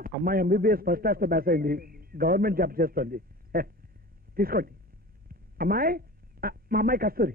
అమ్మాయి MBBS first class pass అయింది, government job చేస్తుంది. తీసుకోండి అమ్మాయి. మా అమ్మాయి కస్తూరి.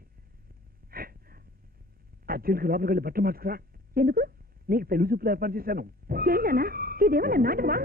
అర్జెంట్కి లోపలికి వెళ్ళి బట్టలు మార్చుకురా. ఎందుకు? నీకు పెళ్లి చూపులు ఏర్పాటు చేశాను. ఏంటన్నా ఇదేమన్నా నాటకమా?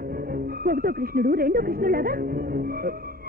ఒకటో కృష్ణుడు రెండో కృష్ణుడులాగా.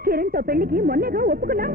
కిరణ్ తో పెళ్లికి మొన్నగా ఒప్పుకున్నా.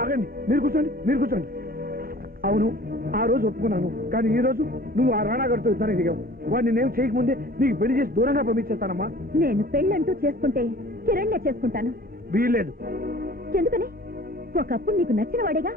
ఆగండి, మీరు కూర్చోండి, మీరు కూర్చోండి. అవును, ఆ రోజు ఒప్పుకున్నాను, కానీ ఈ రోజు నువ్వు ఆ రాణాగారితో యుద్ధానికి దిగావు. వాడిని నేను చేయకముందే నీకు పెళ్లి చేసి దూరంగా పంపించేస్తానమ్మా. నేను పెళ్ళంటూ చేసుకుంటే కిరణ్ చేసుకుంటాను. వీల్లేదు. ఎందుకని? ఒకప్పుడు నీకు నచ్చిన వాడేగా.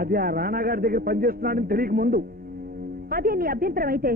అది ఆ రాణాగారి దగ్గర పనిచేస్తున్నాడని తెలియక ముందు. అదే నీ అభ్యంతరం అయితే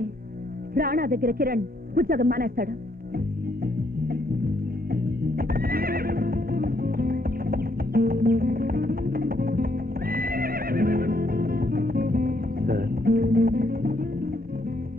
రాణా దగ్గర కిరణ్ ఉద్యోగం మానేస్తాడు.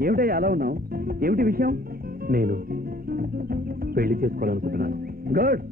ఏమిటయ్యా అలా ఉన్నావు? ఏమిటి విషయం? నేను పెళ్లి చేసుకోవాలనుకుంటున్నాను. గుడ్.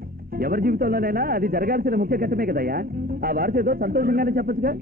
ఎవరి జీవితంలోనైనా అది జరగాల్సిన ముఖ్య ఘట్టమే కదయ్యా. ఆ వార్త ఏదో సంతోషంగానే చెప్పచ్చుగా.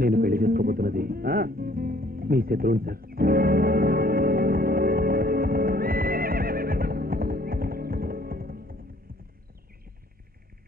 నేను పెళ్లి చేసుకోబోతున్నది మీ శత్రువుని సార్.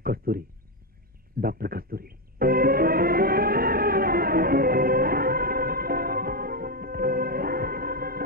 కస్తూరి, డాక్టర్ కస్తూరి.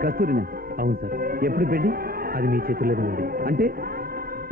కస్తూరినా? అవును సార్. ఎప్పుడు పెళ్లి? అది మీ చేతుల్లోనే ఉంది. అంటే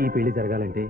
ఈ పెళ్లి జరగాలంటే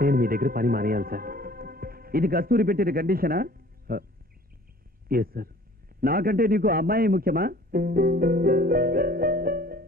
నేను మీ దగ్గర పని మానేయాలి సార్. ఇది కస్తూరి పెట్టిన కండిషనా? Yes sir. నాకంటే నీకు ఆ అమ్మాయి ముఖ్యమా?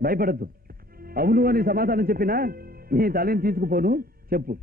భయపడద్దు. అవును అని సమాధానం చెప్పినా నీ తలని తీసుకుపోను. చెప్పు.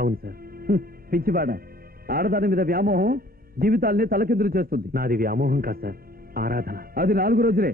అవును సార్. పిచ్చివాడ, ఆడదాని మీద వ్యామోహం జీవితాల్ని తలకిందులు చేస్తుంది. నాది వ్యామోహం కాదు సార్, ఆరాధన. అది 4 రోజులే.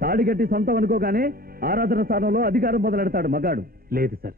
తాడి కట్టి సొంతం అనుకోగానే ఆరాధన స్థానంలో అధికారం మొదలెడతాడు మగాడు. లేదు సార్,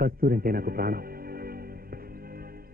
కస్తూరి అంటే నాకు ప్రాణం.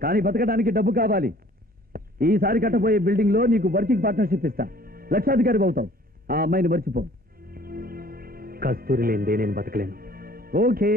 కానీ బతకడానికి డబ్బు కావాలి. ఈసారి కట్టబోయే బిల్డింగ్ లో నీకు వర్కింగ్ పార్ట్నర్షిప్ ఇస్తా. లక్షాధికారి అవుతావు. ఆ అమ్మాయిని మర్చిపో. కస్తూరి లేనిదే నేను బతకలేను. ఓకే.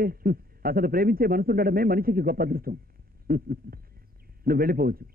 అసలు ప్రేమించే మనసుండడమే మనిషికి గొప్ప అదృష్టం. నువ్వు వెళ్ళిపోవచ్చు.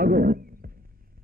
ఆగు.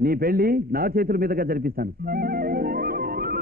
నీ పెళ్లి నా చేతుల మీదుగా జరిపిస్తాను.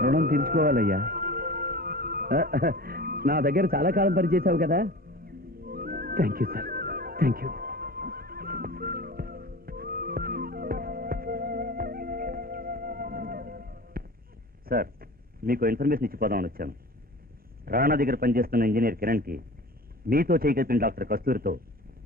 రుణం తీర్చుకోవాలయ్యా. నా దగ్గర చాలా కాలం పనిచేశావు కదా. Thank you sir, thank you. Sir, మీకు ఇన్ఫర్మేషన్ ఇచ్చిపోదామని వచ్చాను. రాణా దగ్గర పనిచేస్తున్న ఇంజనీర్ కిరణ్కి మీతో చేయగలిపిన డాక్టర్ కస్తూరితో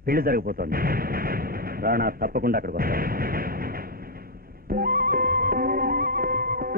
పెళ్లి జరగబోతోంది. రాణా తప్పకుండా అక్కడికి వస్తాడు.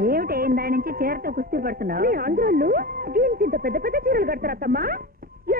ఏమిటి దాని నుంచి చీరతో కుస్తీ పడుతున్నావు? ఆంధ్రాలు దీనికి ఇంత పెద్ద పెద్ద చీరలు కడతారా తమ్మా?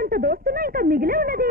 ఎంత దోస్తున్నా ఇంకా మిగిలే ఉన్నది.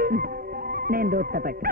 నేను దోస్తా పట్టు.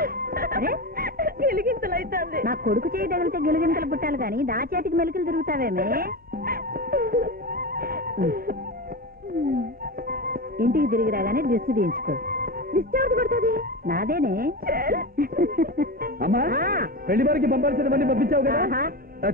గిలిగింతలైతుంది. నా కొడుకు చేయి తగిలితే గిలిగింతలు పుట్టాలి కానీ దా చేతికి మెలికలు తిరుగుతావేమే. ఇంటికి తిరిగి రాగానే డ్రెస్ తీయించుకో. డ్రెస్ ఎవరికి పడుతుంది? నాదేనే. అమ్మా, పెళ్లి వారికి పంపాల్సినవన్నీ పంపించావు కదా.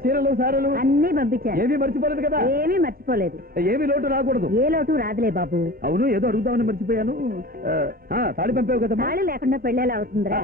చీరలు సారలు అన్నీ పంపించాను. ఏమీ మర్చిపోలేదు కదా? ఏమీ మర్చిపోలేదు. ఏమీ లోటు రాకూడదు. ఏ లోటు రాదులే బాబు. అవును, ఏదో అడుగుతామని మర్చిపోయాను. తాళి పంపావు కదా. తాళి లేకుండా పెళ్ళేలా అవుతుందిరా.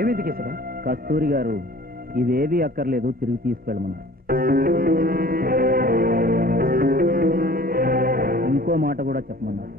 ఏమిటి కేశవ? కస్తూరి గారు ఇవేవీ అక్కర్లేదు, తిరిగి తీసుకెళ్ళమన్నారు. ఇంకో మాట కూడా చెప్పమన్నారు.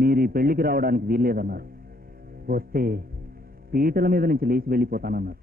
మీరు ఈ పెళ్లికి రావడానికి వీల్లేదన్నారు. వస్తే పీటల మీద నుంచి లేచి వెళ్ళిపోతానన్నారు.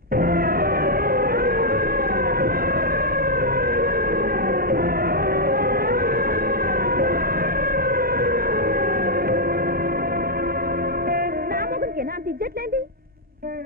ఇజ్జట్లేంది?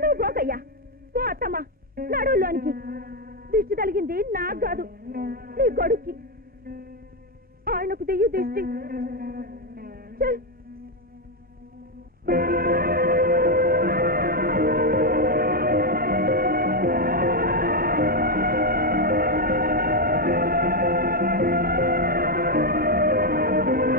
నువ్వు పోకయ్యా, పో అత్తమ్మా. నడువులోనికి దిష్టి తగిలింది నాకు కాదు, నీ కొడుక్కి. ఆయనకు దియ్యి దిష్టి.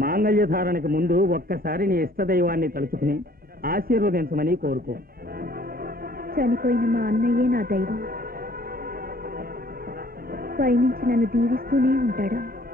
మాంగళ్య ధారణకు ముందు ఒక్కసారి నీ ఇష్టదైవాన్ని తలుచుకుని ఆశీర్వదించమని కోరుకో. చనిపోయిన మా అన్నయ్యే నా దైవం. పైనుంచి నన్ను దీవిస్తూనే ఉంటాడు.